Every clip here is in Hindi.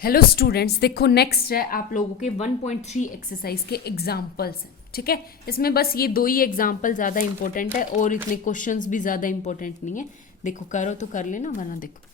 हेलो स्टूडेंट्स, देखो नेक्स्ट है आप लोगों के 1.3 एक्सरसाइज के एग्जाम्पल्स हैं। ठीक है, इसमें बस ये दो ही एग्जाम्पल ज़्यादा इंपॉर्टेंट है और इतने क्वेश्चंस भी ज़्यादा इंपॉर्टेंट नहीं है। देखो करो तो कर लेना, वरना देखो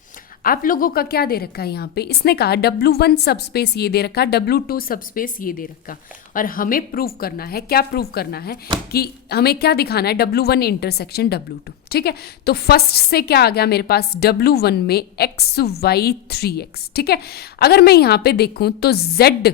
आप लोगों का क्या दे रखा है यहाँ पे। इसने कहा W1 सब स्पेस ये दे रखा, W2 सब स्पेस ये दे रखा, और हमें प्रूव करना है, क्या प्रूव करना है कि हमें क्या दिखाना है, W1 इंटरसेक्शन W2। ठीक है, तो फर्स्ट से क्या आ गया मेरे पास, W1 में x y 3x। ठीक है, अगर मैं यहाँ पे देखूं तो Z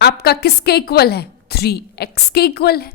आपका किसके इक्वल है, 3x के इक्वल है।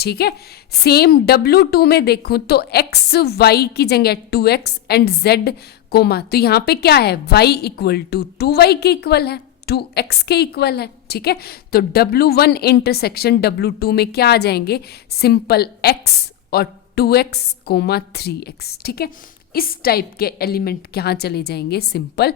ठीक है, सेम W2 में देखूं तो x y की जगह 2x एंड z कोमा, तो यहां पे क्या है, y इक्वल टू 2y के इक्वल है, 2x के इक्वल है। ठीक है, तो W1 इंटरसेक्शन W2 में क्या आ जाएंगे, सिंपल x और 2x कोमा 3x। ठीक है, इस टाइप के एलिमेंट क्या चले जाएंगे, सिंपल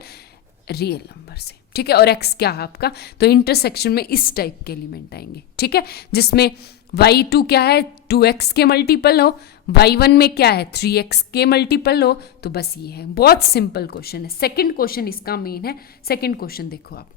रियल नंबर से। ठीक है, और x क्या है आपका, तो इंटरसेक्शन में इस टाइप के एलिमेंट आएंगे। ठीक है, जिसमें y2 क्या है, 2x के मल्टीपल हो, y1 में क्या है, 3x के मल्टीपल हो। तो बस ये है, बहुत सिंपल क्वेश्चन है। सेकंड क्वेश्चन इसका मेन है। सेकंड क्वेश्चन देखो आप,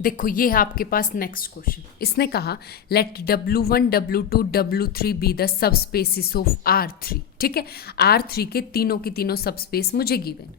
देखो ये है आपके पास नेक्स्ट क्वेश्चन। इसने कहा let W1 W2 W3 be the subspaces of R3। ठीक है, R3 के तीनों की तीनों सब स्पेस मुझे गिवन।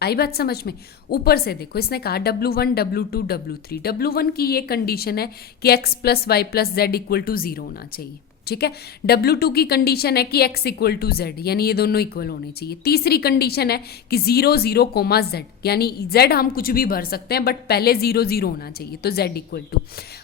आई बात समझ में। ऊपर से देखो, इसने कहा W1 W2 W3। W1 की ये कंडीशन है कि x plus Y plus z equal to 0 होना चाहिए। ठीक है, W2 की कंडीशन है कि x इक्वल टू जेड, यानी ये दोनों इक्वल होने चाहिए। तीसरी कंडीशन है कि 0 0 कोमा जेड, यानी z हम कुछ भी भर सकते हैं बट पहले 0 0 होना चाहिए, तो z इक्वल टू।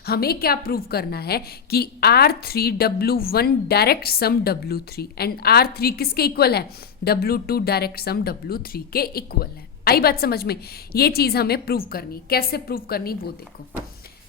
हमें क्या प्रूव करना है कि R3 W1 direct some W3 and R3 किसके इक्वल है, W2 डायरेक्ट सम W3 के इक्वल है। आई बात समझ में। ये चीज हमें प्रूव करनी, कैसे प्रूव करनी वो देखो।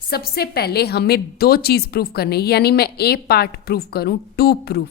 सबसे पहले हमें दो चीज प्रूव करनी, यानी मैं ए पार्ट प्रूव करूं, to prove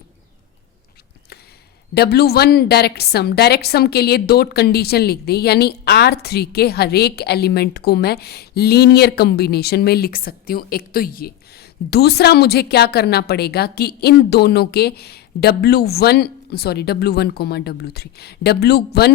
W1 direct sum के लिए दो कंडीशन लिख दी, यानी R3 के हर एक एलिमेंट को मैं लीनियर कॉम्बिनेशन में लिख सकती हूं। एक तो ये, दूसरा मुझे क्या करना पड़ेगा कि इन दोनों के W1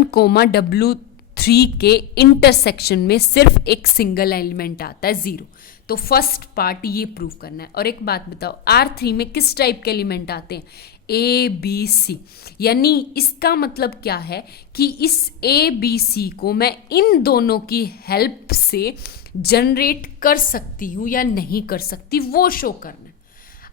कोमा W3 के इंटरसेक्शन में सिर्फ एक सिंगल एलिमेंट आता है, 0। तो फर्स्ट पार्ट ये प्रूव करना है। और एक बात बताओ, R3 में किस टाइप के एलिमेंट आते हैं, A B C, यानी इसका मतलब क्या है कि इस A B C को मैं इन दोनों की हेल्प से जनरेट कर सकती हूँ या नहीं कर सकती, वो शो करना है।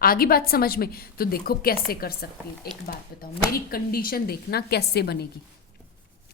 आगे बात समझ में। तो देखो कैसे कर सकती हूँ, एक बात बताओ, मेरी कंडीशन देखना कैसे बनेगी।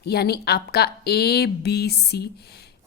यानी आपका A B C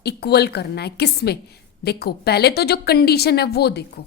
इक्वल करना है किस में, देखो पहले तो जो कंडीशन है वो देखो,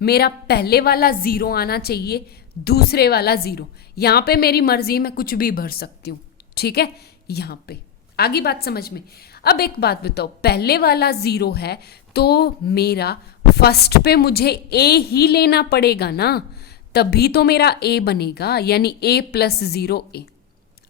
मेरा पहले वाला 0 आना चाहिए, दूसरे वाला 0। यहां पे मेरी मर्जी में कुछ भी भर सकती हूं। ठीक है, यहां पे आगे बात समझ में। अब एक बात बताओ, पहले वाला 0 है तो मेरा फर्स्ट पे मुझे A ही लेना पड़ेगा ना, तभी तो मेरा A बनेगा, यानी A प्लस 0 A।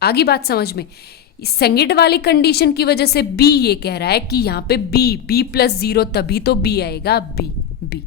आगे बात समझ में। सेकंड वाली कंडीशन की वजह से B ये कह रहा है कि यहाँ पे B प्लस 0, तभी तो B आएगा, B।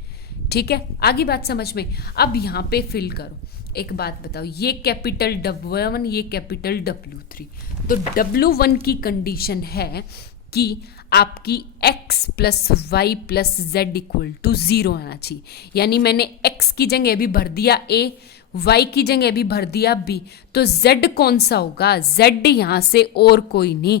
ठीक है, आगे बात समझ में। अब यहाँ पे फिल करो। एक बात बताओ, ये कैपिटल W1, ये कैपिटल W3, तो W1 की कंडीशन है कि आपकी x plus Y plus z equal to 0 आना चाहिए, यानी मैंने x की जगह भी भर दिया A, y की जगह भी भर दिया B, तो z कौन सा होगा, z यहां से और कोई नहीं,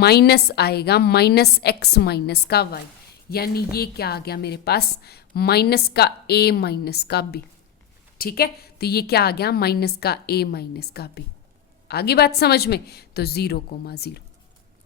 माइनस आएगा, माइनस x माइनस का y, यानी ये क्या आ गया मेरे पास, माइनस का A माइनस का B। ठीक है, तो ये क्या आ गया, माइनस का A माइनस का B। आगे बात समझ में। तो 0 कोमा 0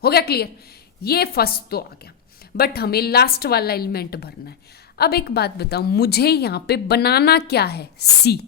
हो गया क्लियर। ये फर्स्ट तो आ गया, बट हमें लास्ट वाला एलिमेंट भरना है। अब एक बात बताओ, मुझे यहाँ पे बनाना क्या है, C।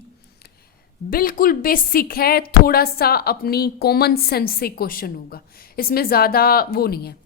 बिल्कुल बेसिक है, थोड़ा सा अपनी कॉमन सेंस से क्वेश्चन होगा, इसमें ज़्यादा वो नहीं है।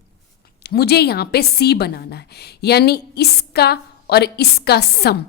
मुझे यहाँ पे C बनाना है, यानी इसका और इसका सम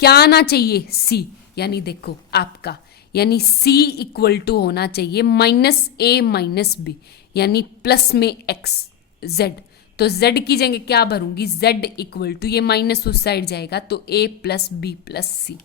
क्या आना चाहिए, C। यानी देखो आपका, यानी C इक्वल टू होना चाहिए माइनस A माइनस B, यानी प्लस में x z, तो z की जगह क्या भरूंगी, z इक्वल टू, ये माइनस उस साइड जाएगा तो A plus B plus C,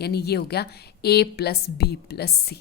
यानी ये हो गया A plus B plus C।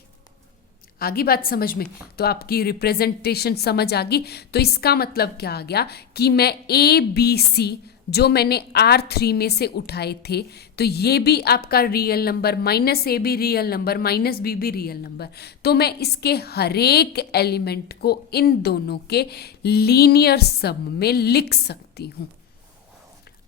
आगे बात समझ में? तो आपकी रिप्रेजेंटेशन समझ आ गई। तो इसका मतलब क्या आ गया कि मैं ए बी सी जो मैंने R3 में से उठाए थे, तो ये भी आपका रियल नंबर, माइनस ए भी रियल नंबर, माइनस बी भी रियल नंबर, तो मैं इसके हरेक एलिमेंट को इन दोनों के लीनियर सम में लिख सकती हूँ।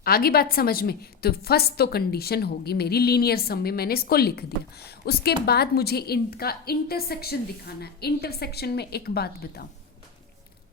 आगे बात समझ में? तो फर्स्ट तो कंडीशन होगी मेरी लीनियर सम में, मैंने इसको लिख दिया। उसके बाद मुझे इनका इंटरसेक्शन दिखाना है। इंटरसेक्शन में एक बात बताओ,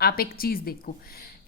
आप एक चीज देखो,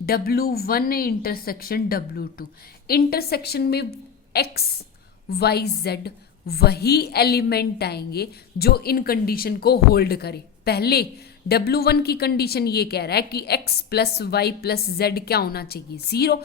W1 इंटरसेक्शन W2, इंटरसेक्शन में X Y Z वही एलिमेंट आएंगे जो इन कंडीशन को होल्ड करे। पहले W1 की कंडीशन ये कह रहा है कि X plus Y plus Z क्या होना चाहिए, 0।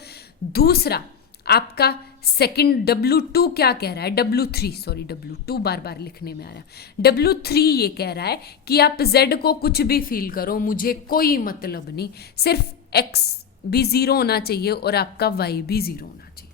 दूसरा आपका सेकंड W2 क्या कह रहा है, W2 बार बार लिखने में आ रहा है, W3 ये कह रहा है कि आप Z को कुछ भी फील करो, मुझे कोई मतलब नहीं, सिर्फ X भी 0 होना चाहिए और आपका Y भी 0 होना चाहिए।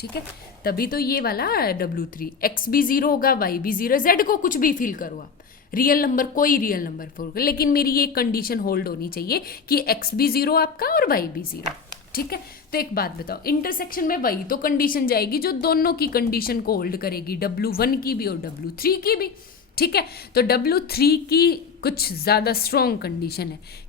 ठीक है, तभी तो ये वाला W3, X भी 0 होगा, Y भी 0, Z को कुछ भी फील करो आप, रियल नंबर, कोई रियल नंबर फोर, लेकिन मेरी ये कंडीशन होल्ड होनी चाहिए कि X भी 0 आपका और Y भी 0। ठीक है, तो एक बात बताओ, इंटरसेक्शन में वही तो कंडीशन जाएगी जो दोनों की कंडीशन को होल्ड करेगी, W1 की भी और W3 की भी। ठीक है, तो W3 की कुछ ज़्यादा स्ट्रॉन्ग कंडीशन है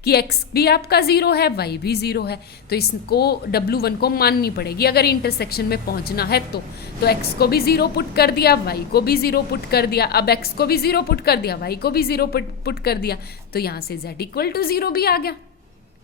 कि X भी आपका 0 है, Y भी 0 है, तो इसको W1 को माननी पड़ेगी अगर इंटरसेक्शन में पहुंचना है तो X को भी 0 पुट कर दिया, Y को भी 0 पुट कर दिया, अब X को भी 0 पुट कर दिया, Y को भी 0 पुट कर दिया, तो यहाँ से Z इक्वल टू 0 भी आ गया।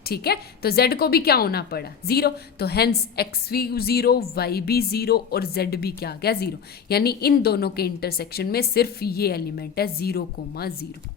ठीक है, तो Z को भी क्या होना पड़ा, 0, तो हेंस X भी 0, Y भी 0 और Z भी क्या आ गया, 0। यानी इन दोनों के इंटरसेक्शन में सिर्फ ये एलिमेंट है 0,0।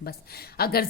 बस अगर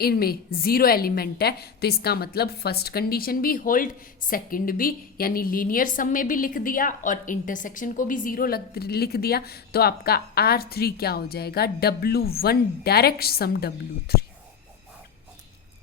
इनमें 0 एलिमेंट है तो इसका मतलब फर्स्ट कंडीशन भी होल्ड, सेकंड भी, यानी लीनियर सम में भी लिख दिया और इंटरसेक्शन को भी 0 लिख दिया, तो आपका R3 क्या हो जाएगा, W1 डायरेक्ट सम W3।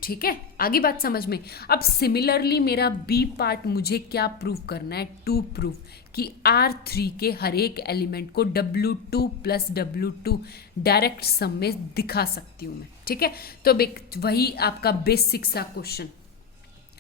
ठीक है, आगे बात समझ में? अब सिमिलरली मेरा बी पार्ट मुझे क्या प्रूव करना है, टू प्रूव कि R3 के हर एक एलिमेंट को W2 plus W2 direct sum में दिखा सकती हूँ मैं। ठीक है, तो वही आपका बेसिक सा क्वेश्चन,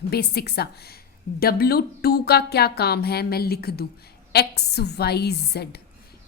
बेसिक सा W2 का क्या काम है, मैं लिख दूँ X Y Z।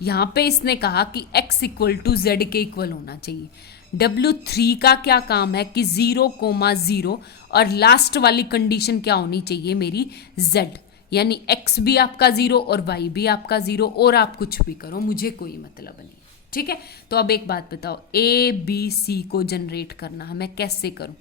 यहाँ पे इसने कहा कि X इक्वल टू Z के इक्वल होना चाहिए। W3 का क्या काम है कि 0,0 और लास्ट वाली कंडीशन क्या होनी चाहिए मेरी, Z, यानी X भी आपका 0 और Y भी आपका 0, और आप कुछ भी करो, मुझे कोई मतलब नहीं। ठीक है, तो अब एक बात बताओ, A B C को जनरेट करना है, मैं कैसे करूं,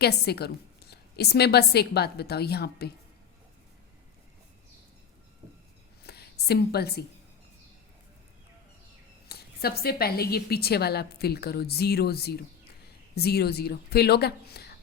कैसे करूं? इसमें बस एक बात बताओ, यहां पे सिंपल सी, सबसे पहले ये पीछे वाला फिल करो, 0 0 0 0 फिल होगा।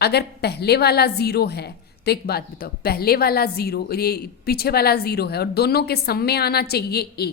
अगर पहले वाला 0 है तो एक बात बताओ, पहले वाला 0, ये पीछे वाला 0 है और दोनों के सम में आना चाहिए A,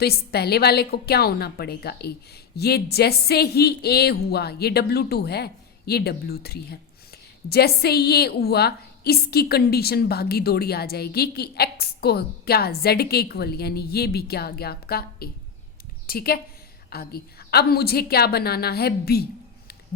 तो इस पहले वाले को क्या होना पड़ेगा, A। ये जैसे ही A हुआ, ये W2 है, ये W3 है, जैसे ये हुआ इसकी कंडीशन भागी दौड़ी आ जाएगी कि X को क्या Z के इक्वल, यानी ये भी क्या आ गया आपका A। ठीक है, आगे अब मुझे क्या बनाना है,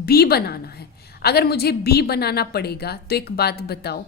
B बनाना है। अगर मुझे B बनाना पड़ेगा तो एक बात बताओ,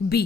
B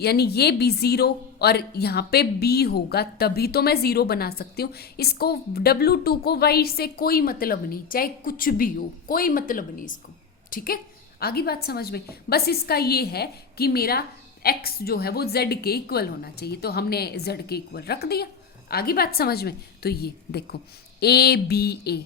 यानी ये भी 0 और यहाँ पे B होगा, तभी तो मैं 0 बना सकती हूँ। इसको W2 को Y से कोई मतलब नहीं, चाहे कुछ भी हो, कोई मतलब नहीं इसको। ठीक है, आगे बात समझ में? बस इसका ये है कि मेरा X जो है वो Z के इक्वल होना चाहिए, तो हमने Z के इक्वल रख दिया। आगे बात समझ में? तो ये देखो A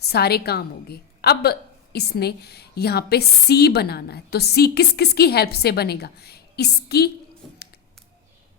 सारे काम हो गए। अब इसने यहाँ पे C बनाना है, तो C किस किस की हेल्प से बनेगा, इसकी,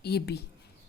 ये B,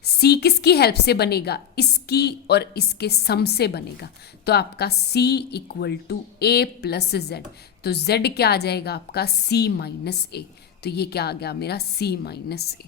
C किसकी हेल्प से बनेगा, इसकी और इसके सम से बनेगा, तो आपका C equal to A plus Z, तो Z क्या आ जाएगा आपका C माइनस A, तो ये क्या आ गया मेरा C माइनस A।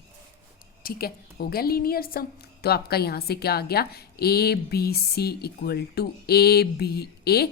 ठीक है, हो गया लीनियर सम। तो आपका यहाँ से क्या आ गया, ABC equal to ABA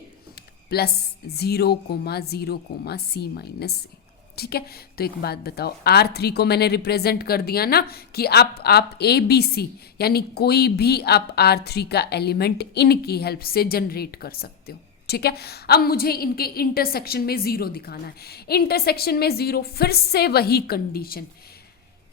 plus 0,0, C minus A। ठीक है। तो एक बात बताओ, R3 को मैंने रिप्रेजेंट कर दिया ना कि आप ABC यानी कोई भी आप R3 का एलिमेंट इनकी हेल्प से जनरेट कर सकते हो। ठीक है, अब मुझे इनके इंटरसेक्शन में जीरो दिखाना है। इंटरसेक्शन में जीरो, फिर से वही कंडीशन।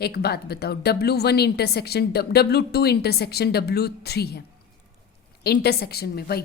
एक बात बताओ, W1 intersection W2 intersection W3 है, इंटरसेक्शन में वही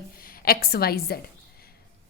XYZ।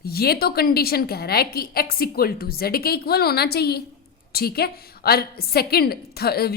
ये तो कंडीशन कह रहा है कि x इक्वल टू जेड के इक्वल होना चाहिए। ठीक है, और सेकंड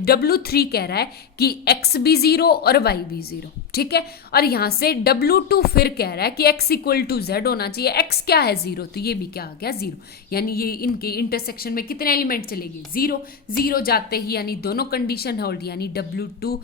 W3 कह रहा है कि x भी जीरो और y भी जीरो। ठीक है, और यहां से W2 फिर कह रहा है कि x इक्वल टू जेड होना चाहिए, x क्या है जीरो, तो ये भी क्या आ गया जीरो। यानी ये इनके इंटरसेक्शन में कितने एलिमेंट चलेंगे, जीरो। जीरो जाते ही यानी दोनों कंडीशन होल्ड, यानी W2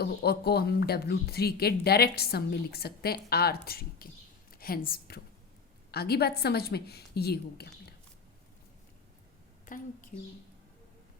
और को हम W3 के डायरेक्ट सम में लिख सकते हैं R3 के। Hence prove. आगे बात समझ में, ये हो गया मेरा। Thank you.